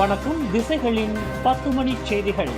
வணக்கம். திசைகளின் 10 மணி செய்திகள்.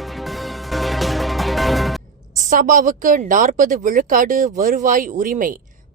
சபாவுக்கு 40 விழுக்காடு வருவாய் உரிமை.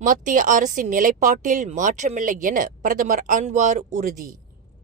மத்திய அரசின் நிலைப்பாட்டில் மாற்றமில்லை என பிரதமர் அன்வார் உறுதி.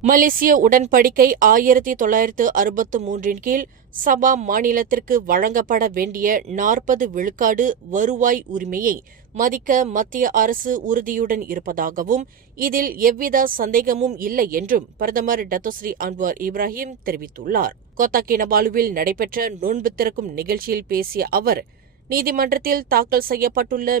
மலேசிய உடன்படிக்கை 1963 கீழ் சபா மாநிலத்திற்கு வழங்கப்பட வேண்டிய 40 விழுக்காடு வருவாய் உரிமையை மதிக்க மத்திய அரசு உறுதியுடன் இருப்பதாகவும் இதில் எவ்வித சந்தேகமும் இல்லை என்றும் பிரதமர் டத்தோஸ்ரீ அன்வார் இப்ராஹிம் தெரிவித்துள்ளார். கோத்தா கினபாலுவில் நடைபெற்ற நோன்பு திறக்கும் நிகழ்ச்சியில் பேசிய அவர், நீதிமன்றத்தில் தாக்கல் செய்யப்பட்டுள்ள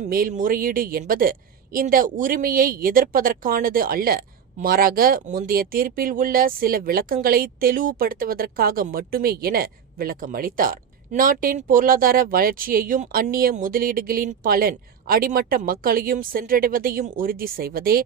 மேல்முறையீடு என்பது இந்த உரிமையை எதிர்ப்பதற்கானது அல்ல, மாறாக முந்தைய தீர்ப்பில் உள்ள சில விளக்கங்களை தெளிவுபடுத்துவதற்காக மட்டுமே என விளக்கமளித்தார். நாட்டின் பொருளாதார வளர்ச்சியையும் அந்நிய முதலீடுகளின் பலன் அடிமட்ட மக்களையும் சென்றடைவதையும் உறுதி செய்வதே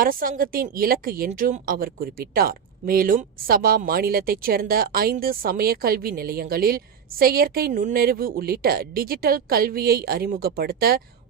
அரசாங்கத்தின் இலக்கு என்றும் அவர் குறிப்பிட்டார். மேலும் சபா மாநிலத்தைச் சேர்ந்த 5 சமய கல்வி நிலையங்களில் செயற்கை நுண்ணறிவு உள்ளிட்ட டிஜிட்டல் கல்வியை அறிமுகப்படுத்த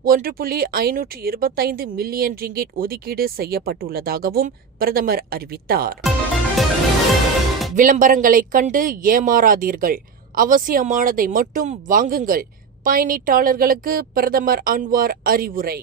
1.525 மில்லியன் ரிங்கிட் ஒதுக்கீடு செய்யப்பட்டுள்ளதாகவும் பிரதமர் அறிவித்தார். விளம்பரங்களைக் கண்டு ஏமாறாதீர்கள், அவசியமானதை மட்டும் வாங்குங்கள். பயணீட்டாளர்களுக்கு பிரதமர் அன்வார் அறிவுரை.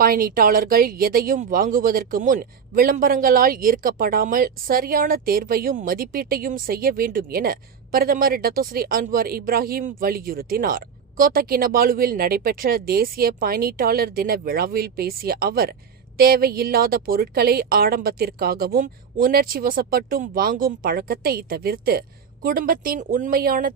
பயணீட்டாளர்கள் எதையும் வாங்குவதற்கு முன் விளம்பரங்களால் ஈர்க்கப்படாமல் சரியான தேர்வையும் மதிப்பீட்டையும் செய்ய வேண்டும் என பிரதமர் டத்தோஸ்ரீ அன்வார் இப்ராஹிம் வலியுறுத்தினார். கோத்தா கினபாலுவில் நடைபெற்ற தேசிய பயணீட்டாளர் தின விழாவில் பேசிய அவர், தேவையில்லாத பொருட்களை ஆடம்பத்திற்காகவும் உணர்ச்சி வசப்பட்டும் வாங்கும் பழக்கத்தை தவிர்த்து குடும்பத்தின் உண்மையான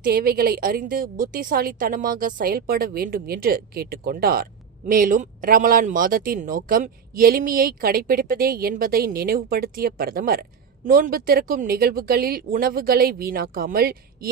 தேவைகளை அறிந்து புத்திசாலித்தனமாக செயல்பட வேண்டும் என்று கேட்டுக்கொண்டார். மேலும் ரமலான் மாதத்தின் நோக்கம் எளிமையை கடைபிடிப்பதே என்பதை நினைவுபடுத்திய பிரதமர், நோன்பு திறக்கும் நிகழ்வுகளில் உணவுகளை வீணாக்காமல்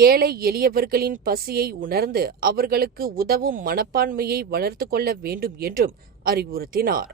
ஏழை எளியவர்களின் பசியை உணர்ந்து அவர்களுக்கு உதவும் மனப்பான்மையை வளர்த்துக் கொள்ள வேண்டும் என்றும் அறிவுறுத்தினார்.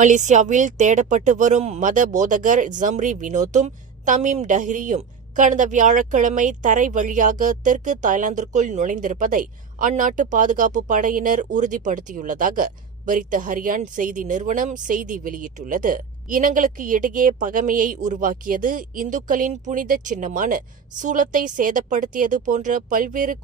மலேசியாவில் தேடப்பட்டு வரும் மத போதகர் ஜம்ரி வினோத்தும் தமீம் டஹ்ரியும் கடந்த வியாழக்கிழமை தரை வழியாக தெற்கு தாய்லாந்திற்குள் நுழைந்திருப்பதை அந்நாட்டு பாதுகாப்பு படையினர் உறுதிப்படுத்தியுள்ளதாக பரித்த ஹரியான் செய்தி நிறுவனம் செய்தி வெளியிட்டுள்ளது. இனங்களுக்கு இடையே பகைமையை உருவாக்கியது, இந்துக்களின் புனித சின்னமான சூலத்தை சேதப்படுத்தியது போன்ற பல்வேறு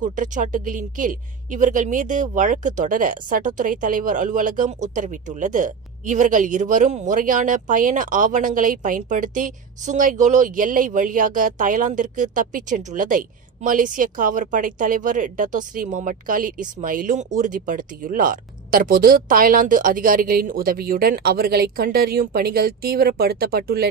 குற்றச்சாட்டுகளின் கீழ் இவர்கள் மீது வழக்கு தொடர சட்டத்துறை தலைவர் அலுவலகம் உத்தரவிட்டுள்ளது. இவர்கள் இருவரும் முறையான பயண ஆவணங்களை பயன்படுத்தி சுங்கைகோலோ எல்லை வழியாக தாய்லாந்திற்கு தப்பிச் சென்றுள்ளதை மலேசிய காவற்படை தலைவர் டத்தோஸ்ரீ முகமது காலித் இஸ்மாயிலும் உறுதிப்படுத்தியுள்ளார். தற்போது தாய்லாந்து அதிகாரிகளின் உதவியுடன் அவர்களை கண்டறியும் பணிகள் தீவிரப்படுத்தப்பட்டுள்ள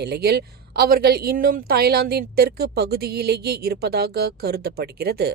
நிலையில் அவர்கள் இன்னும் தாய்லாந்தின் தெற்கு பகுதியிலேயே இருப்பதாக கருதப்படுகிறது.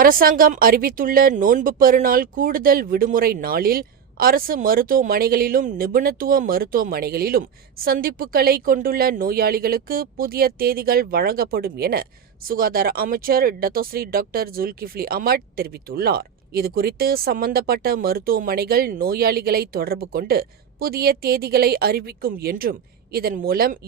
அரசாங்கம் அறிவித்துள்ள நோன்பு பெருநாள் கூடுதல் விடுமுறை நாளில் அரசு மருத்துவமனைகளிலும் நிபுணத்துவ மருத்துவமனைகளிலும் சந்திப்புகளை கொண்டுள்ள நோயாளிகளுக்கு புதிய தேதிகள் வழங்கப்படும் என சுகாதார அமைச்சர் டத்தோஸ்ரீ டாக்டர் ஜுல்கிஃப்லி அஹ்மத் தெரிவித்துள்ளார். இதுகுறித்து சம்பந்தப்பட்ட மருத்துவமனைகள் நோயாளிகளை தொடர்பு கொண்டு புதிய தேதிகளை அறிவிக்கும் என்றும் இதன் மூலம்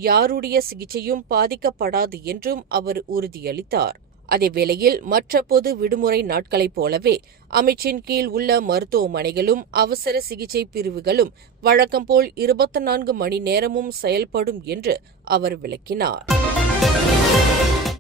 யாருடைய சிகிச்சையும் பாதிக்கப்படாது என்றும் அவர் உறுதியளித்தார். அதேவேளையில் மற்ற பொது விடுமுறை நாட்களைப் போலவே அமைச்சின் கீழ் உள்ள மருத்துவமனைகளும் அவசர சிகிச்சை பிரிவுகளும் வழக்கம்போல் 24 மணி நேரமும் செயல்படும் என்று அவர் விளக்கினார்.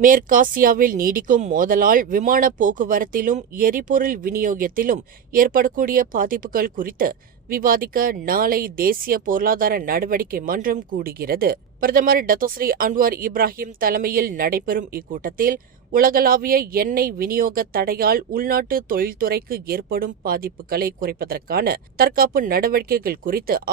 மேற்காசியாவில் நீடிக்கும் மோதலால் விமான போக்குவரத்திலும் எரிபொருள் விநியோகத்திலும் ஏற்படக்கூடிய பாதிப்புகள் குறித்து விவாதிக்க நாளை தேசிய பொருளாதார நடவடிக்கை மன்றம் கூடுகிறது. பிரதமர் டத்தோஸ்ரீ அன்வார் இப்ராஹிம் தலைமையில் நடைபெறும் இக்கூட்டத்தில் உலகளாவிய எண்ணெய் விநியோக தடையால் உள்நாட்டு தொழில்துறைக்கு ஏற்படும் பாதிப்புகளை குறைப்பதற்கான தற்காப்பு நடவடிக்கைகள் குறித்து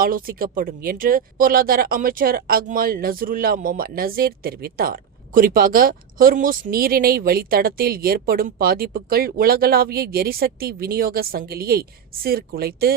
ஆலோசிக்கப்படும் என்று பொருளாதார அமைச்சர் அக்மால் நஸ்ருல்லா முகமது நசீர் தெரிவித்தார். குறிப்பாக ஹொர்முஸ் நீரிணை வழித்தடத்தில் ஏற்படும் பாதிப்புகள் உலகளாவிய எரிசக்தி விநியோக சங்கிலியை சீர்குலைத்து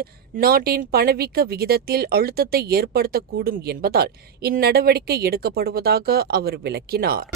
நாட்டின் பணவீக்க விகிதத்தில் அழுத்தத்தை ஏற்படுத்தக்கூடும் என்பதால் இந்நடவடிக்கை எடுக்கப்படுவதாக அவர் விளக்கினார்.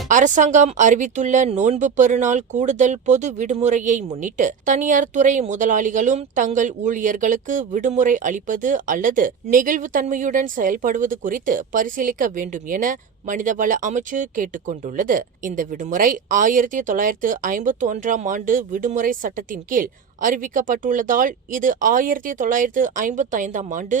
அரசாங்கம் அறிவித்துள்ள நோன்பு பெருநாள் கூடுதல் பொது விடுமுறையை முன்னிட்டு தனியார் துறை முதலாளிகளும் தங்கள் ஊழியர்களுக்கு விடுமுறை அளிப்பது அல்லது நெகிழ்வுத்தன்மையுடன் செயல்படுவது குறித்து பரிசீலிக்க வேண்டும் என மனிதவள அமைச்சு கேட்டுக் கொண்டுள்ளது. இந்த விடுமுறை 1951ஆம் ஆண்டு விடுமுறை சட்டத்தின் கீழ் அறிவிக்கப்பட்டுள்ளதால் இது 1955ஆம் ஆண்டு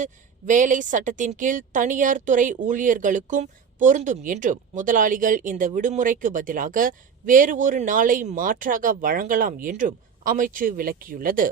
வேலை சட்டத்தின் கீழ் தனியார் துறை ஊழியர்களுக்கும் பொருந்தும் என்றும் முதலாளிகள் இந்த விடுமுறைக்கு பதிலாக வேறு ஒரு நாளை மாற்றாக வழங்கலாம் என்றும் அமைச்சு விளக்கியுள்ளது.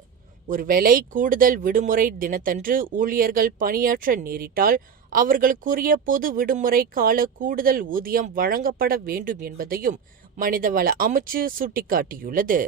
ஒருவேளை கூடுதல் விடுமுறை தினத்தன்று ஊழியர்கள் பணியாற்ற நேரிட்டால் அவர்களுக்குரிய பொது விடுமுறை கால கூடுதல் ஊதியம் வழங்கப்பட வேண்டும் என்பதையும் மனிதவள அமைச்சு சுட்டிக்காட்டியுள்ளது.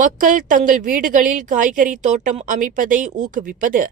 மக்கள் தங்கள் வீடுகளில் காய்கறி தோட்டம் அமைப்பதை ஊக்குவிப்பது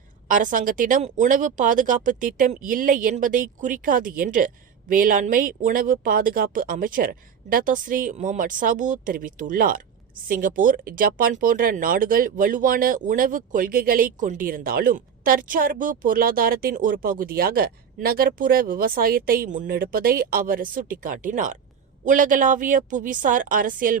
அரசாங்கத்திடம் உணவு பாதுகாப்பு திட்டம் இல்லை என்பதை குறிக்காது என்று வேளாண்மை உணவு பாதுகாப்பு அமைச்சர் டத்தோஸ்ரீ முகமது சாபு தெரிவித்துள்ளார். சிங்கப்பூர், ஜப்பான் போன்ற நாடுகள் வலுவான உணவு கொள்கைகளை கொண்டிருந்தாலும் தற்சார்பு பொருளாதாரத்தின் ஒரு பகுதியாக நகர்ப்புற விவசாயத்தை முன்னெடுப்பதை அவர் சுட்டிக்காட்டினார். உலகளாவிய புவிசார் அரசியல்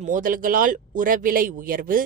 மோதல்களால் உரவிலை உயர்வு,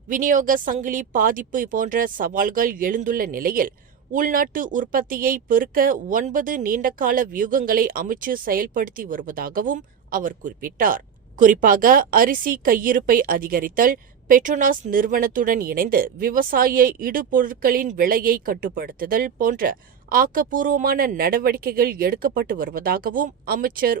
விநியோக சங்கிலி பாதிப்பு போன்ற சவால்கள் எழுந்துள்ள நிலையில் உள்நாட்டு உற்பத்தியை பெருக்க 9 நீண்டகால வியூகங்களை அமைச்சு செயல்படுத்தி வருவதாகவும் அவர் குறிப்பிட்டார். குறிப்பாக அரிசி கையிருப்பை அதிகரித்தல், பெட்ரோனாஸ் நிறுவனத்துடன் இணைந்து விவசாய இடுபொருட்களின் விலையை கட்டுப்படுத்துதல் போன்ற ஆக்கப்பூர்வமான நடவடிக்கைகள் எடுக்கப்பட்டு வருவதாகவும் அமைச்சர்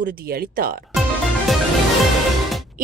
உறுதியளித்தார்.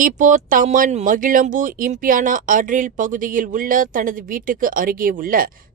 இப்போ தமான் மகிழம்பு இம்பியானா அர்ரில் பகுதியில் உள்ள தனது வீட்டுக்கு அருகே உள்ள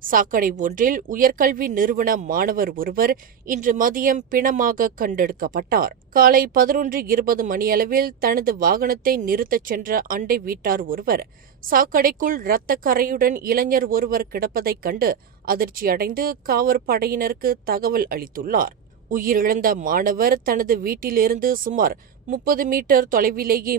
சாக்கடை ஒன்றில் உயர்கல்வி நிறுவன மாணவர் ஒருவர் இன்று மதியம் பிணமாக கண்டெடுக்கப்பட்டார். காலை 11:20 மணியளவில் தனது வாகனத்தை நிறுத்தச் சென்ற அண்டை வீட்டார் ஒருவர் சாக்கடைக்குள் இரத்த கரையுடன் இளைஞர் ஒருவர் கிடப்பதைக் கண்டு அதிர்ச்சியடைந்து காவற்படையினருக்கு தகவல் அளித்துள்ளார். உயிரிழந்த மாணவர் தனது வீட்டிலிருந்து சுமார் 30 மீட்டர் தொலைவிலேயே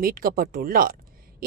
மீட்கப்பட்டுள்ளார்.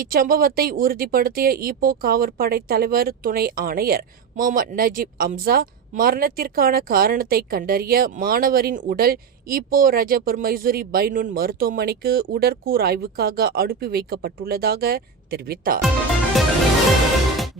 இச்சம்பவத்தை உறுதிப்படுத்திய ஈப்போ காவற்படை தலைவர் துணை ஆணையர் முகமது நஜீப் அம்சா மரணத்திற்கான காரணத்தை கண்டறிய மாணவரின் உடல் ஈப்போ ரஜபுர் மைசூரி பைனூன் மருத்துவமனைக்கு உடற்கூறாய்வுக்காக அனுப்பி வைக்கப்பட்டுள்ளதாக தெரிவித்தார்.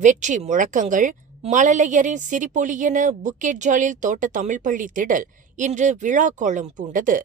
வெற்றி முழக்கங்கள். மழலையரின் சிரிப்பொலி என புக்கெட் ஜாலில் தோட்ட தமிழ் பள்ளி திடல் இன்று விழா கோலம் பூண்டது.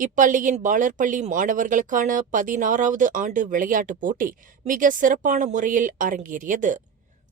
இப்பள்ளியின் பாலர் பள்ளி மாணவர்களுக்கான 16வது ஆண்டு விளையாட்டுப் போட்டி மிக சிறப்பான முறையில் அரங்கேறியது.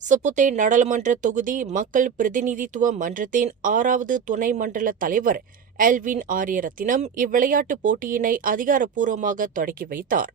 சுப்புத்தே நாடாளுமன்ற தொகுதி மக்கள் பிரதிநிதித்துவ மன்றத்தின் 6வது துணை மண்டல தலைவர் எல்வின் ஆரியரத்தினம் இவ்விளையாட்டுப் போட்டியினை அதிகாரப்பூர்வமாக தொடக்கி வைத்தார்.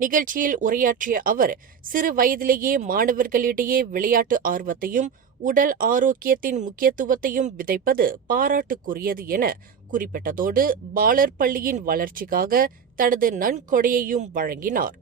நிகழ்ச்சியில் உரையாற்றிய அவர் சிறு வயதிலேயே மாணவர்களிடையே விளையாட்டு ஆர்வத்தையும் உடல் ஆரோக்கியத்தின் முக்கியத்துவத்தையும் விதைப்பது பாராட்டுக்குரியது என குறிப்பிட்டதோடு பாலர் பள்ளியின் வளர்ச்சிக்காக தனது நன்கொடையையும் வழங்கினார்.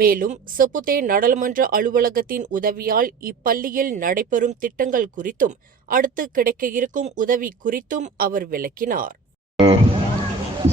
மேலும் செப்புத்தே நாடாளுமன்ற அலுவலகத்தின் உதவியால் இப்பள்ளியில் நடைபெறும் திட்டங்கள் குறித்தும் அடுத்து கிடைக்க இருக்கும் உதவி குறித்தும் அவர் விளக்கினார்.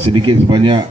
Sedikit sebanyak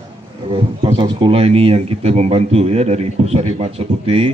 pasal sekolah ini yang kita membantu ya dari Pusat Khidmat Seputeh.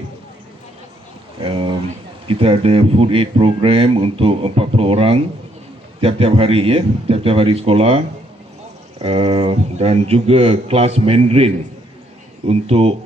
Kita ada food aid program untuk 40 orang tiap-tiap hari ya, tiap-tiap hari sekolah, dan juga kelas Mandarin untuk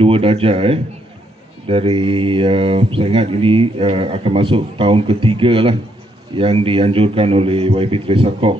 2 darjah dari saya ingat ini akan masuk tahun ketiga lah yang dianjurkan oleh YB Teresa Kok,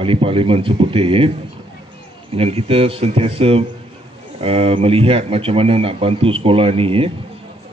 Ahli Parlimen Seputeh dan kita sentiasa melihat macam mana nak bantu sekolah ni.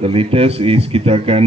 The latest is kita akan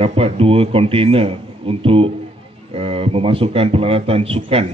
dapat 2 kontainer untuk memasukkan peralatan sukan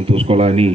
untuk sekolah ni.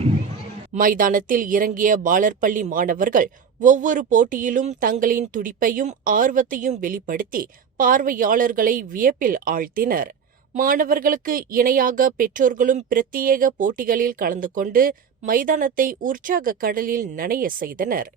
மைதானத்தில் இறங்கிய பாலர் பள்ளி மாணவர்கள் ஒவ்வொரு போட்டியிலும் தங்களின் துடிப்பையும் ஆர்வத்தையும் வெளிப்படுத்தி பார்வையாளர்களை வியப்பில் ஆழ்த்தினர். மாணவர்களுக்கு இணையாக பெற்றோர்களும் பிரத்யேக போட்டிகளில் கலந்து கொண்டு மைதானத்தை உற்சாக கடலில் நனைய செய்தனர்.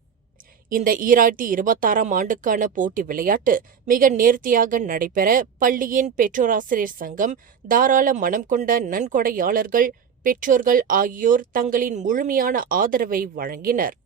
இந்த 2026ஆம் ஆண்டுக்கான போட்டி விளையாட்டு மிக நேர்த்தியாக நடைபெற பள்ளியின் பெற்றோராசிரியர் சங்கம், தாராள மனம் கொண்ட நன்கொடையாளர்கள், பெற்றோர்கள் ஆகியோர் தங்களின் முழுமையான ஆதரவை வழங்கினர்.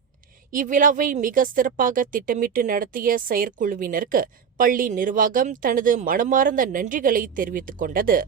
இவ்விழாவை மிக சிறப்பாக திட்டமிட்டு நடத்திய செயற்குழுவினருக்கு பள்ளி நிர்வாகம் தனது மனமார்ந்த நன்றிகளை தெரிவித்துக் கொண்டது.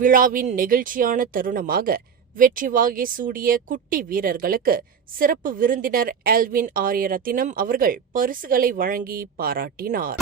விழாவின் நெகிழ்ச்சியான தருணமாக வெற்றி வாகை சூடிய குட்டி வீரர்களுக்கு சிறப்பு விருந்தினர் எல்வின் ஆரியரத்தினம் அவர்கள் பரிசுகளை வழங்கி பாராட்டினார்.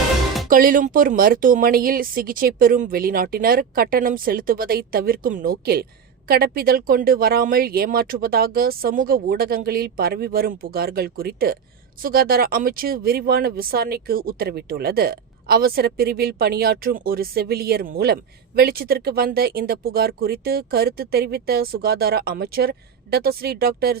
கோலாலம்பூர் மருத்துவமனையில் சிகிச்சை பெறும் வெளிநாட்டினர் கட்டணம் செலுத்துவதை தவிர்க்கும் நோக்கில் கடப்பிதழ் கொண்டு வராமல் ஏமாற்றுவதாக சமூக ஊடகங்களில் பரவி வரும் புகார்கள் குறித்து சுகாதார அமைச்சு விரிவான விசாரணைக்கு உத்தரவிட்டுள்ளது. அவசர பிரிவில் பணியாற்றும் ஒரு செவிலியர் மூலம் வெளிச்சத்திற்கு வந்த இந்த புகார் குறித்து கருத்து தெரிவித்த சுகாதார அமைச்சர் டத்தஸ்ரீ டாக்டர்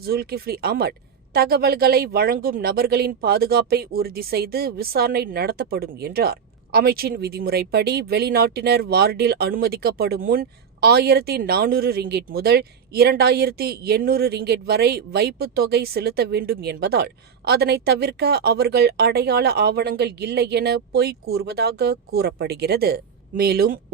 ஜுல்கிஃப்லி அஹ்மத், தகவல்களை வழங்கும் நபர்களின் பாதுகாப்பை உறுதி செய்து விசாரணை நடத்தப்படும் என்றார். அமைச்சின் விதிமுறைப்படி வெளிநாட்டினர் வார்டில் அனுமதிக்கப்படும் முன் 1400 ரிங்கெட் முதல் 2800 ரிங்கெட் வரை வைப்புத் தொகை செலுத்த வேண்டும் என்பதால் அதனை தவிர்க்க அவர்கள் அடையாள ஆவணங்கள் இல்லை என பொய் கூறுவதாக கூறப்படுகிறது. மேலும்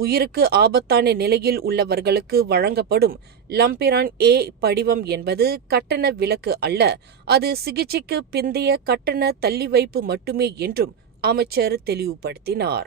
உயிருக்கு ஆபத்தான நிலையில் உள்ளவர்களுக்கு வழங்கப்படும் லம்பிரான் ஏ படிவம் என்பது கட்டண விலக்கு அல்ல, அது சிகிச்சைக்கு பிந்தைய கட்டண தள்ளிவைப்பு மட்டுமே என்றும் அமைச்சர் தெளிவுபடுத்தினார்.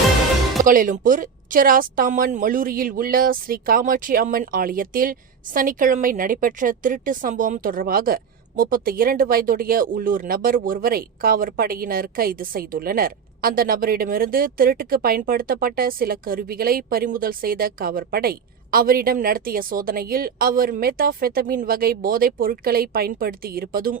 கோலாலம்பூர் செராஸ் தாமான் மலூரியில் உள்ள ஸ்ரீ காமாட்சி அம்மன் ஆலயத்தில் சனிக்கிழமை நடைபெற்ற திருட்டு சம்பவம் தொடர்பாக 32 வயதுடைய உள்ளூர் நபர் ஒருவரை காவற்படையினர் கைது செய்துள்ளனர். அந்த நபரிடமிருந்து திருட்டுக்கு பயன்படுத்தப்பட்ட சில கருவிகளை பறிமுதல் செய்த காவற்படை அவரிடம் நடத்திய சோதனையில் அவர் மெத்தாஃபெத்தமின் வகை போதைப் பொருட்களை பயன்படுத்தி இருப்பதும்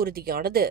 உறுதியானது.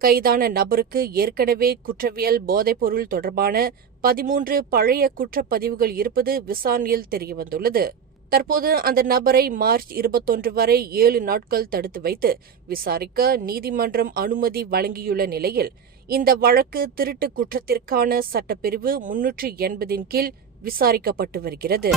கைதான நபருக்கு ஏற்கனவே குற்றவியல் போதைப்பொருள் தொடர்பான 13 பழைய குற்றப்பதிவுகள் இருப்பது விசாரணையில் தெரியவந்துள்ளது. தற்போது அந்த நபரை மார்ச் 21 வரை 7 நாட்கள் தடுத்து வைத்து விசாரிக்க நீதிமன்றம் அனுமதி வழங்கியுள்ள நிலையில் இந்த வழக்கு திருட்டு குற்றத்திற்கான சட்டப்பிரிவு 380 கீழ் விசாரிக்கப்பட்டு வருகிறது.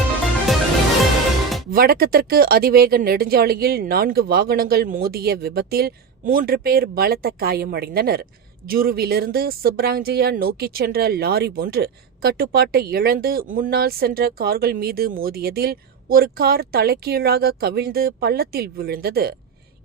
வடக்கு தெற்கு அதிவேக நெடுஞ்சாலையில் 4 வாகனங்கள் மோதிய விபத்தில் 3 பேர் பலத்த காயமடைந்தனர். ஜூருவிலிருந்து சிப்ராங்ஜயா நோக்கிச் சென்ற லாரி ஒன்று கட்டுப்பாட்டை இழந்து முன்னால் சென்ற கார்கள் மீது மோதியதில் ஒரு கார் தலைகீழாக கவிழ்ந்து பள்ளத்தில் விழுந்தது.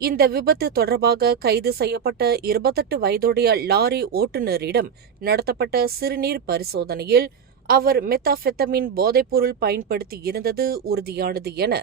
இந்த விபத்து தொடர்பாக கைது செய்யப்பட்ட 28 வயதுடைய லாரி ஓட்டுநரிடம் நடத்தப்பட்ட சிறுநீர் பரிசோதனையில் அவர் மெத்தாஃபெத்தமின் போதைப்பொருள் பயன்படுத்தி இருந்தது உறுதியானது என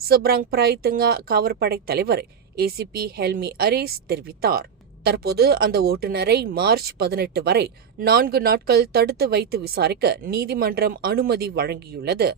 சிப்ராங் பிராய் திங்கா காவற்படை தலைவர் ஏசிபி ஹெல்மி அரீஸ் தெரிவித்தார். தற்போது அந்த ஓட்டுநரை மார்ச் 18 வரை 4 நாட்கள் தடுத்து வைத்து விசாரிக்க நீதிமன்றம் அனுமதி வழங்கியுள்ளது.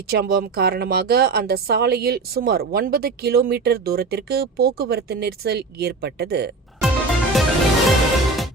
இச்சம்பவம் காரணமாக அந்த சாலையில் சுமார் 9 கிலோமீட்டர் தூரத்திற்கு போக்குவரத்து நெரிசல் ஏற்பட்டது.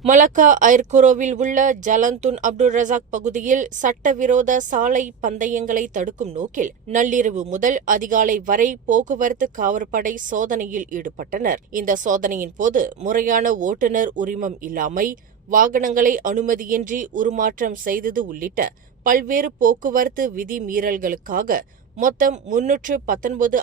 மலக்கா ஐர்குரோவில் உள்ள ஜலந்துன் அப்துல் ரசாக் பகுதியில் சட்டவிரோத சாலை பந்தயங்களை தடுக்கும் நோக்கில் நள்ளிரவு முதல் அதிகாலை வரை போக்குவரத்து காவற்படை சோதனையில் ஈடுபட்டனர். இந்த சோதனையின் போது முறையான ஓட்டுநர் உரிமம் இல்லாமை, வாகனங்களை அனுமதியின்றி உருமாற்றம் செய்தது உள்ளிட்ட பல்வேறு போக்குவரத்து விதி மீறல்களுக்காக மொத்தம் 319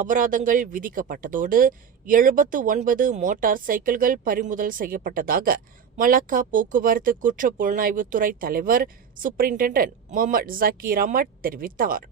அபராதங்கள் விதிக்கப்பட்டதோடு 79 மோட்டார் சைக்கிள்கள் பறிமுதல் செய்யப்பட்டதாக மலக்கா போக்குவரத்து குற்ற புலனாய்வுத்துறை தலைவர் சூப்பரிண்டென்டென்ட் முகமது ஜக்கீர் அஹ்மத் தெரிவித்தார்.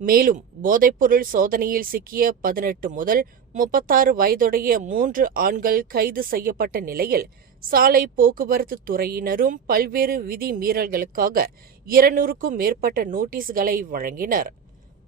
மேலும் போதைப்பொருள் சோதனையில் சிக்கிய 18 முதல் 36 வயதுடைய 3 ஆண்கள் கைது செய்யப்பட்ட நிலையில் சாலை போக்குவரத்து துறையினரும் பல்வேறு விதி மீறல்களுக்காக 200க்கும் மேற்பட்ட நோட்டீஸ்களை வழங்கினர்.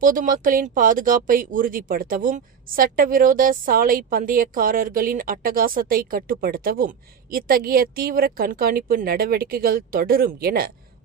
பொதுமக்களின் பாதுகாப்பை உறுதிப்படுத்தவும் சட்டவிரோத சாலை பந்தயக்காரர்களின் அட்டகாசத்தை கட்டுப்படுத்தவும் இத்தகைய தீவிர கண்காணிப்பு நடவடிக்கைகள் தொடரும் என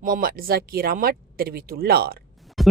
முகமது ஜக்கீர் அஹ்மத் தெரிவித்துள்ளார்.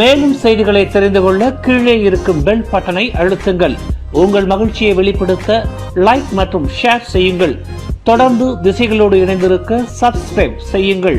மேலும் செய்திகளை தெரிந்து கொள்ள கீழே இருக்கும் பெல் பட்டனை அழுத்துங்கள். உங்கள் மகிழ்ச்சியை வெளிப்படுத்த லைக் மற்றும் ஷேர் செய்யுங்கள். தொடர்ந்து திசைகளோடு இணைந்திருக்க சப்ஸ்கிரைப் செய்யுங்கள்.